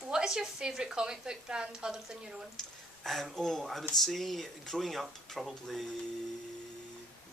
What is your favourite comic book brand other than your own? I would say growing up probably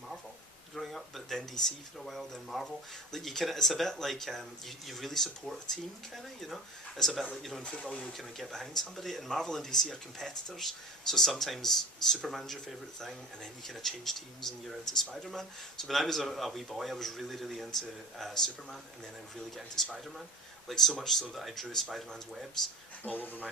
Marvel. Growing up, but then DC for a while, then Marvel. Like you kind of, it's a bit like you really support a team, kind of. You know, it's a bit like in football you kind of get behind somebody. And Marvel and DC are competitors, so sometimes Superman's your favourite thing, and then you kind of change teams and you're into Spider-Man. So when I was a wee boy, I was really into Superman, and then I really got into Spider-Man. Like so much so that I drew Spider-Man's webs all over my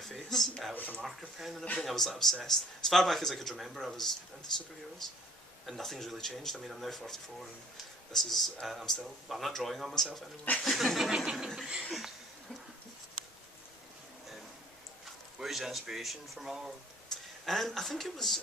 face with a marker pen and everything. I was like obsessed. As far back as I could remember, I was into superheroes. And nothing's really changed. I mean, I'm now 44 and this is, I'm not drawing on myself anymore. What is your inspiration for Millar? I think it was,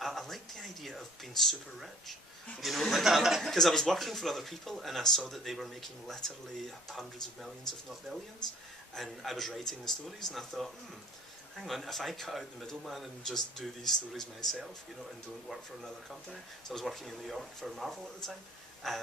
I liked the idea of being super rich. You know, like, because I was working for other people and I saw that they were making literally hundreds of millions, if not billions. And I was writing the stories and I thought, hang on, if I cut out the middleman and just do these stories myself, you know, and don't work for another company. So I was working in New York for Marvel at the time,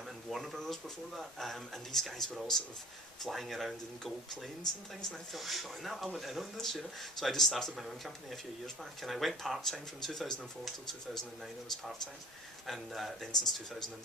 and Warner Brothers before that, and these guys were all sort of flying around in gold planes and things, and I thought, oh, now I want in on this, you know. So I just started my own company a few years back, and I went part-time from 2004 till 2009, I was part-time, and then since 2010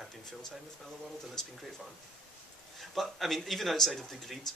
I've been full-time with Millar World, and it's been great fun. But, I mean, even outside of the greed,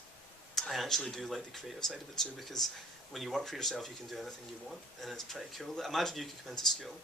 I actually do like the creative side of it too, because when you work for yourself, you can do anything you want, and it's pretty cool. Imagine you could come into school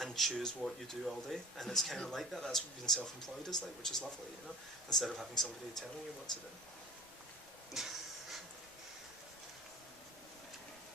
and choose what you do all day, and it's kind of like that. That's what being self-employed is like, which is lovely, you know, instead of having somebody telling you what to do.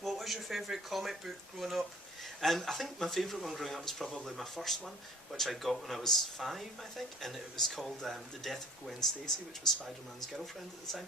What was your favourite comic book growing up? I think my favourite one growing up was probably my first one, which I got when I was 5, I think, and it was called The Death of Gwen Stacy, which was Spider-Man's girlfriend at the time.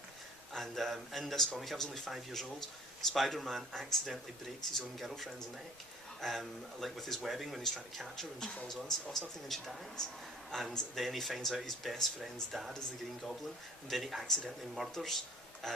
And in this comic, I was only 5 years old, Spider-Man accidentally breaks his own girlfriend's neck, like with his webbing when he's trying to catch her and she falls off something and she dies. And then he finds out his best friend's dad is the Green Goblin, and then he accidentally murders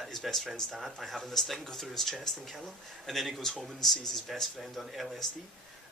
his best friend's dad by having this thing go through his chest and kill him. And then he goes home and sees his best friend on LSD.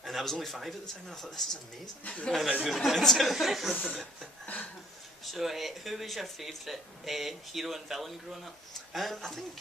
And I was only 5 at the time, and I thought, this is amazing. And I really did. So, who was your favourite hero and villain growing up? I think,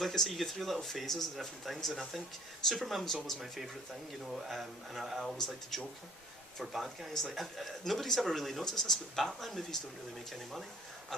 like I say, you go through little phases of different things, and I think Superman was always my favourite thing, you know, and I always liked the Joker for bad guys. Like nobody's ever really noticed this, but Batman movies don't really make any money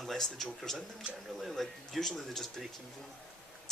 unless the Joker's in them generally. Like usually they just break even,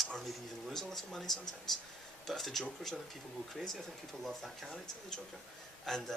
or maybe even lose a little money sometimes. But if the Joker's in it, people go crazy. I think people love that character, the Joker. And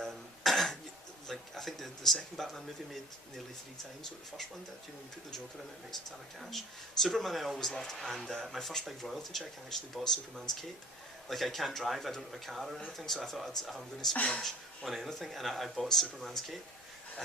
like I think the second Batman movie made nearly 3 times what the first one did. You know, you put the Joker in it, it makes a ton of cash. Superman I always loved, and my first big royalty check I actually bought Superman's cape. Like I can't drive, I don't have a car or anything, so I thought if I'm going to splurge on anything, and I bought Superman's cape.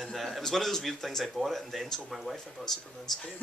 And it was one of those weird things, I bought it and then told my wife I bought Superman's cape.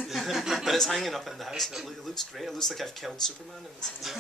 But it's hanging up in the house and it looks great. It looks like I've killed Superman. And it's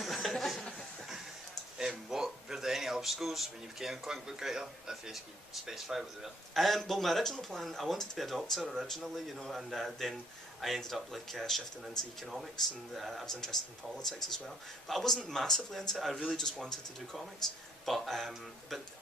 were there any obstacles when you became a comic book writer, if you could specify what they were? Well, my original plan, I wanted to be a doctor originally, you know, and then I ended up like shifting into economics, and I was interested in politics as well. But I wasn't massively into it. I really just wanted to do comics. But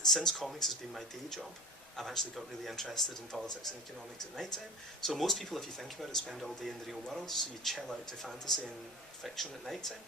since comics has been my day job, I've actually got really interested in politics and economics at night time. So most people, if you think about it, spend all day in the real world, so you chill out to fantasy and fiction at night time.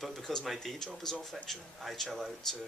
But because my day job is all fiction, I chill out to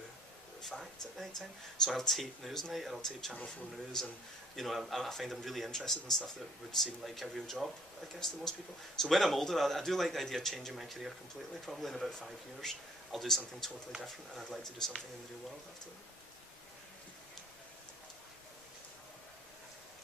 fact at night time. So I'll tape Newsnight, or I'll tape Channel 4 News, and you know, I find I'm really interested in stuff that would seem like a real job, I guess, to most people. So when I'm older, I do like the idea of changing my career completely. Probably in about 5 years, I'll do something totally different, and I'd like to do something in the real world after that.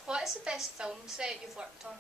What is the best film set you've worked on?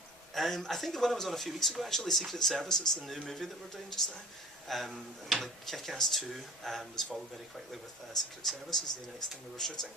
I think the one I was on a few weeks ago, actually, Secret Service. It's the new movie that we're doing just now. Like Kick-Ass 2 was followed very quickly with Secret Service as the next thing we were shooting.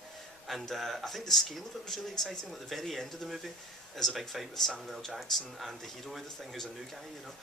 And I think the scale of it was really exciting. At the very end of the movie is a big fight with Samuel L. Jackson and the hero of the thing, who's a new guy, you know,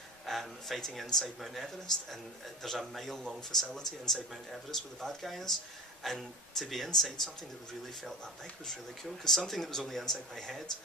fighting inside Mount Everest. And there's a mile-long facility inside Mount Everest where the bad guy is. And to be inside something that really felt that big was really cool, because something that was only inside my head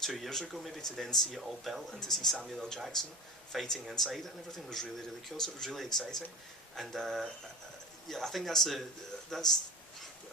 2 years ago maybe, to then see it all built and to see Samuel L. Jackson fighting inside it and everything was really, really cool. So it was really exciting. And yeah, I think that's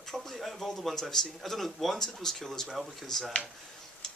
probably out of all the ones I've seen. I don't know, Wanted was cool as well, because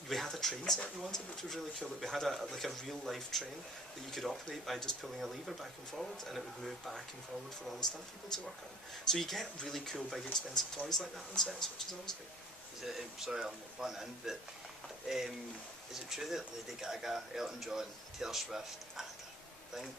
we had a train set we wanted, which was really cool. Like, we had a real life train that you could operate by just pulling a lever back and forward, and it would move back and forward for all the stunt people to work on. So you get really cool, big, expensive toys like that on sets, which is always good. Is it, sorry, I'm not putting in, but is it true that Lady Gaga, Elton John, Taylor Swift, and I think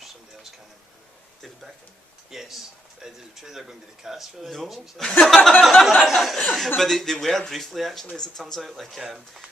somebody else can't remember? David Beckham. Yes. Is it true they're going to be the cast for it? No. But they were briefly, actually, as it turns out. Like,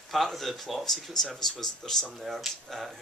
part of the plot of Secret Service was there's some nerd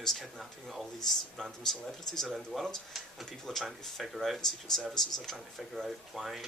who's kidnapping all these random celebrities around the world, and people are trying to figure out, the Secret Services are trying to figure out why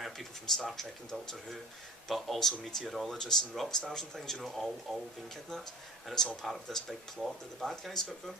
are people from Star Trek and Doctor Who, but also meteorologists and rock stars and things, you know, all being kidnapped, and it's all part of this big plot that the bad guys got going.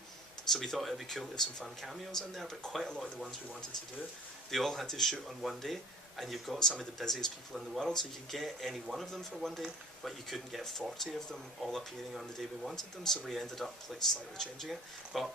So we thought it would be cool to have some fun cameos in there, but quite a lot of the ones we wanted to do, they all had to shoot on one day, and you've got some of the busiest people in the world, so you could get any one of them for one day, but you couldn't get 40 of them all appearing on the day we wanted them, so we ended up like slightly changing it. But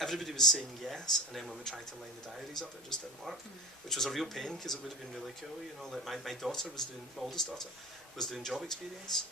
everybody was saying yes, and then when we tried to line the diaries up, it just didn't work, which was a real pain, because it would have been really cool, you know. Like my daughter was doing, my oldest daughter, was doing job experience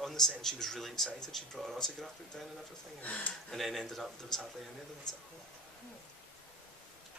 on the set, and she was really excited. She brought her autograph book down and everything, and then ended up, there was hardly any of them at all.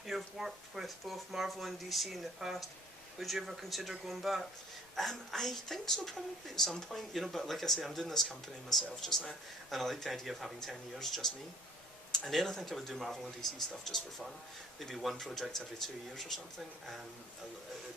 You've worked with both Marvel and DC in the past. Would you ever consider going back? I think so, probably at some point, you know, but like I say, I'm doing this company myself just now, and I like the idea of having 10 years, just me. And then I think I would do Marvel and DC stuff just for fun. Maybe one project every 2 years or something,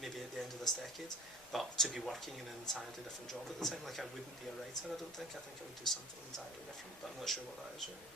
maybe at the end of this decade. But to be working in an entirely different job at the time, like I wouldn't be a writer, I don't think. I think I would do something entirely different, but I'm not sure what that is really.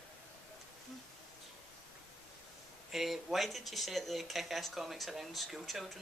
Why did you set the Kick-Ass comics around school children?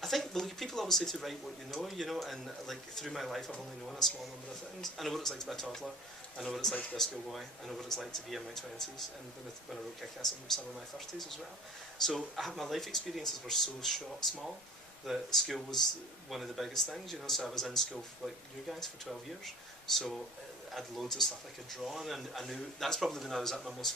I think, well, people always say to write what you know, and like through my life I've only known a small number of things. I know what it's like to be a toddler, I know what it's like to be a schoolboy, I know what it's like to be in my 20s, and when I wrote Kick-Ass in some of my 30s as well. So my life experiences were so small that school was one of the biggest things, you know. So I was in school like you guys for 12 years, so I had loads of stuff I could draw on, and I knew that's probably when I was at my most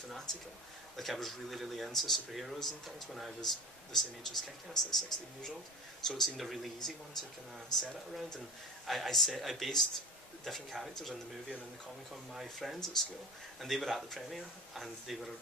fanatical. Like I was really into superheroes and things when I was the same age as Kick-Ass, like 16 years old. So it seemed a really easy one to kind of set it around, and I based different characters in the movie and in the comic on my friends at school, and they were at the premiere, and they were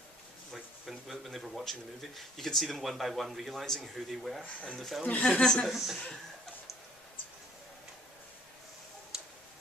like when they were watching the movie, you could see them one by one realising who they were in the film.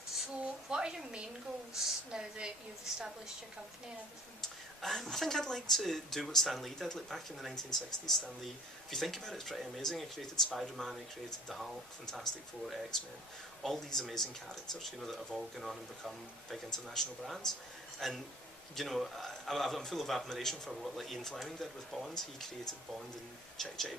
So what are your main goals now that you've established your company and everything? I think I'd like to do what Stan Lee did, like back in the 1960s. Stan Lee, if you think about it, it's pretty amazing. He created Spider-Man, he created the Hulk, Fantastic Four, X-Men, all these amazing characters, you know, that have all gone on and become big international brands. And, you know, I'm full of admiration for what like Ian Fleming did with Bond. He created Bond and Chitty Chitty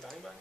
Bang Bang.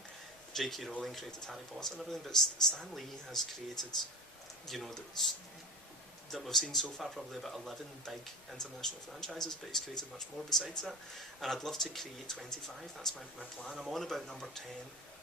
J.K. Rowling created Harry Potter and everything, but Stan Lee has created, you know, that we've seen so far probably about 11 big international franchises, but he's created much more besides that, and I'd love to create 25. That's my plan. I'm on about number 10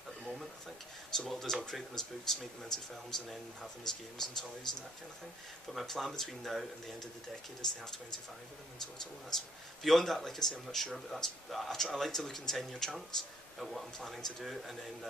at the moment, I think. So what I'll do is I'll create them as books, make them into films, and then have them as games and toys and that kind of thing. But my plan between now and the end of the decade is to have 25 of them in total. And that's beyond that, like I say, I'm not sure, but that's I like to look in 10-year chunks at what I'm planning to do, and then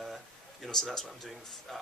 you know, so that's what I'm doing.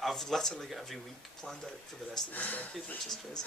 I've literally got every week planned out for the rest of this decade, which is crazy.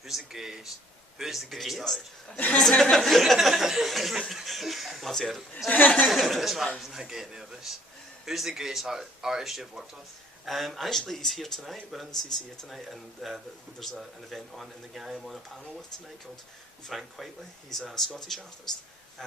Who's the gayest? Who is the gayest artist? Love to edit. This man's not getting nervous. Who's the greatest artist you've worked with? Actually, he's here tonight. We're in the CCA tonight, and there's an event on, and the guy I'm on a panel with tonight called Frank Whiteley. He's a Scottish artist.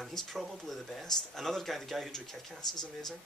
He's probably the best. Another guy, the guy who drew Kick-Ass, is amazing,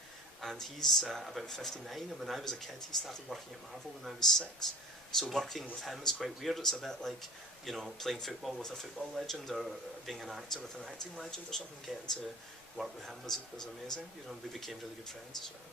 and he's about 59, and when I was a kid he started working at Marvel when I was 6, so working with him is quite weird. It's a bit like, you know, playing football with a football legend, or being an actor with an acting legend or something. Getting to work with him was amazing, you know, and we became really good friends as well.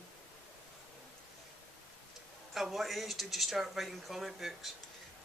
At what age did you start writing comic books?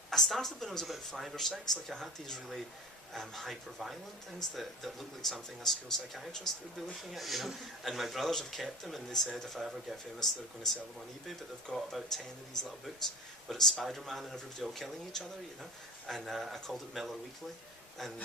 I started when I was about 5 or 6, like I had these really hyper-violent things that looked like something a school psychiatrist would be looking at, you know. And my brothers have kept them, and they said if I ever get famous they're going to sell them on eBay, but they've got about 10 of these little books where it's Spider-Man and everybody all killing each other, you know. And I called it Millar Weekly, and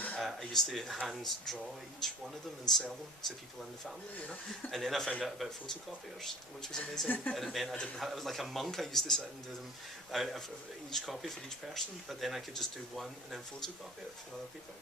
I used to hand draw each one of them and sell them to people in the family, you know. And then I found out about photocopiers, which was amazing, and it meant I didn't have, it was like a monk. I used to sit and do them out of each copy for each person, but then I could just do one and then photocopy it for other people.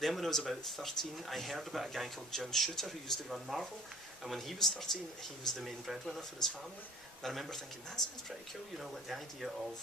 Then when I was about 13, I heard about a guy called Jim Shooter who used to run Marvel, and when he was 13, he was the main breadwinner for his family. And I remember thinking, that sounds pretty cool, you know, like the idea of,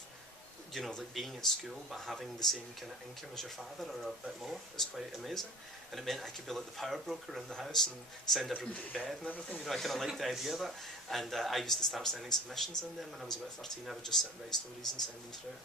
you know, like being at school but having the same kind of income as your father or a bit more is quite amazing. And it meant I could be like the power broker in the house and send everybody to bed and everything, you know. I kind of liked the idea of that. And I used to start sending submissions in them when I was about 13. I would just sit and write stories and send them through.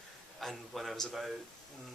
And when I was about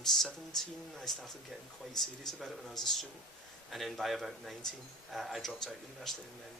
17, I started getting quite serious about it when I was a student. And then by about 19, I dropped out of university and then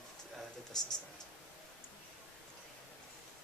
did this instead.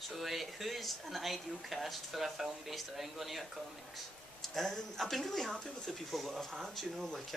So who is an ideal cast for a film based around one of your comics? I've been really happy with the people that I've had, you know, like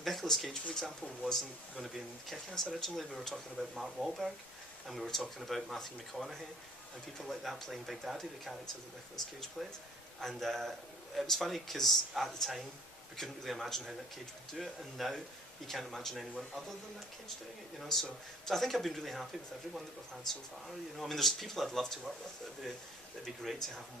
Nicolas Cage, for example, wasn't going to be in Kick-Ass originally. We were talking about Mark Wahlberg, and we were talking about Matthew McConaughey, and people like that playing Big Daddy, the character that Nicolas Cage played. And it was funny because at the time, we couldn't really imagine how Nick Cage would do it, and now you can't imagine anyone other than Nick Cage doing it, you know. So I think I've been really happy with everyone that we've had so far, you know. I mean, there's people I'd love to work with. It'd be great to have in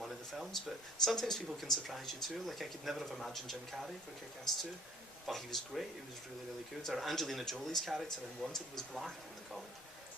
one of the films, but sometimes people can surprise you too. Like, I could never have imagined Jim Carrey for Kick-Ass 2, but he was great. He was really, really good. Or Angelina Jolie's character in Wanted was black in the comic,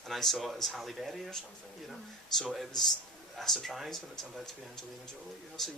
and I saw it as Halle Berry or something, you know. So it was a surprise when it turned out to be Angelina Jolie, you know. So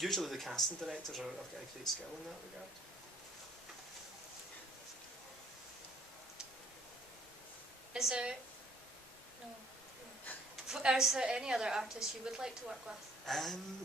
usually the casting directors have got a great skill in that regard. Is there any other artists you would like to work with?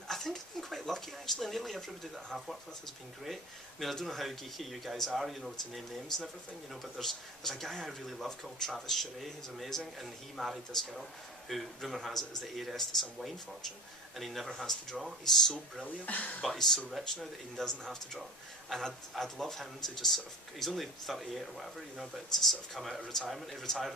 I think I've been quite lucky actually. Nearly everybody that I have worked with has been great. I mean, I don't know how geeky you guys are, you know, to name names and everything, you know, but there's a guy I really love called Travis Charest. He's amazing, and he married this girl who, rumour has it, is the heiress to some wine fortune, and he never has to draw. He's so brilliant, but he's so rich now that he doesn't have to draw. And I'd love him to just sort of, he's only 38 or whatever, you know, but to sort of come out of retirement. He retired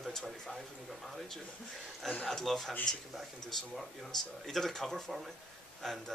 about 25 when he got married, you know, and I'd love him to come back and do some work, you know. So he did a cover for me, and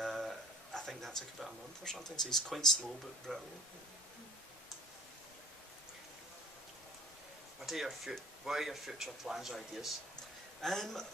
I think that took about a month or something, so he's quite slow but brilliant. What are your future plans or ideas?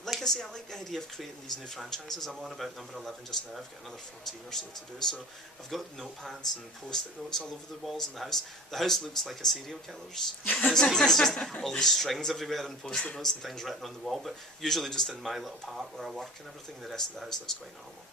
Like I say, I like the idea of creating these new franchises. I'm on about number 11 just now. I've got another 14 or so to do. So I've got notepads and post-it notes all over the walls in the house. The house looks like a serial killer's house. It's just all these strings everywhere and post-it notes and things written on the wall, but usually just in my little part where I work and everything. The rest of the house looks quite normal.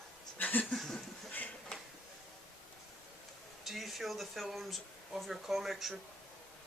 Do you feel the films of your comics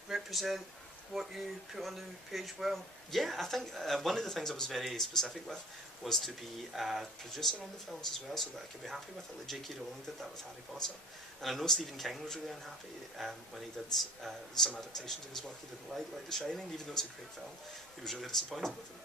represent what you put on the page well? Yeah, I think one of the things I was very specific with was to be a producer on the films as well, so that I could be happy with it. Like J.K. Rowling did that with Harry Potter, and I know Stephen King was really unhappy when he did some adaptations of his work he didn't like The Shining. Even though it's a great film, he was really disappointed with it.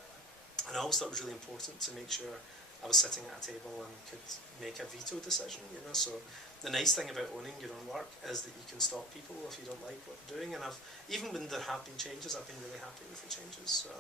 And I always thought it was really important to make sure I was sitting at a table and could make a veto decision, you know. So the nice thing about owning your own work is that you can stop people if you don't like what they're doing, and even when there have been changes, I've been really happy with the changes. So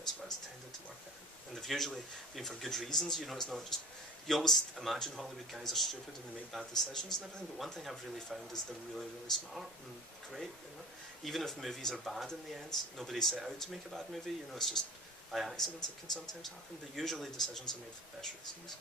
it's what it's tended to work out, and they've usually been for good reasons, you know. It's not just, you always imagine Hollywood guys are stupid and they make bad decisions and everything, but one thing I've really found is they're really, really smart and great, you know. Even if movies are bad in the end, nobody set out to make a bad movie, you know. It's just by accident it can sometimes happen, but usually decisions are made for the best reasons.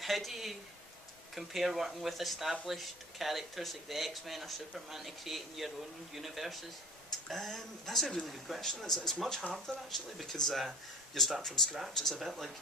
How do you compare working with established characters like the X-Men or Superman to creating your own universes? That's a really good question. It's much harder actually, because you start from scratch. It's a bit like,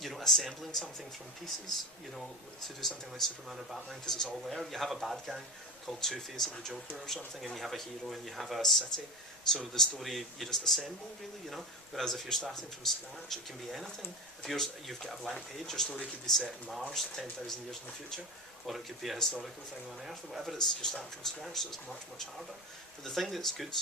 you know, assembling something from pieces, you know, to do something like Superman or Batman, because it's all there. You have a bad guy called Two-Face or the Joker or something, and you have a hero and you have a city. So the story you just assemble, really, you know. Whereas if you're starting from scratch, it can be anything. If you've got a blank page, your story could be set in Mars 10,000 years in the future, or it could be a historical thing on Earth, or whatever. You're starting from scratch, so it's much, much harder. But the thing that's good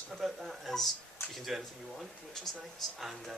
about that is you can do anything you want, which is nice, and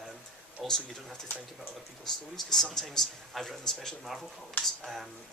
also you don't have to think about other people's stories, because sometimes I've written, especially Marvel comics,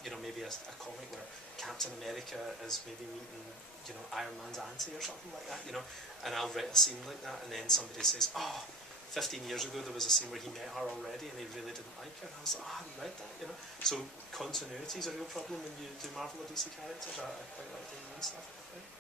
you know, maybe a comic where Captain America is maybe meeting, you know, Iron Man's auntie or something like that, you know, and I'll write a scene like that, and then somebody says, oh, 15 years ago there was a scene where he met her already and he really didn't like her. And I was like, oh, I hadn't read that, you know. So continuity is a real problem when you do Marvel or DC characters. I quite like doing that stuff.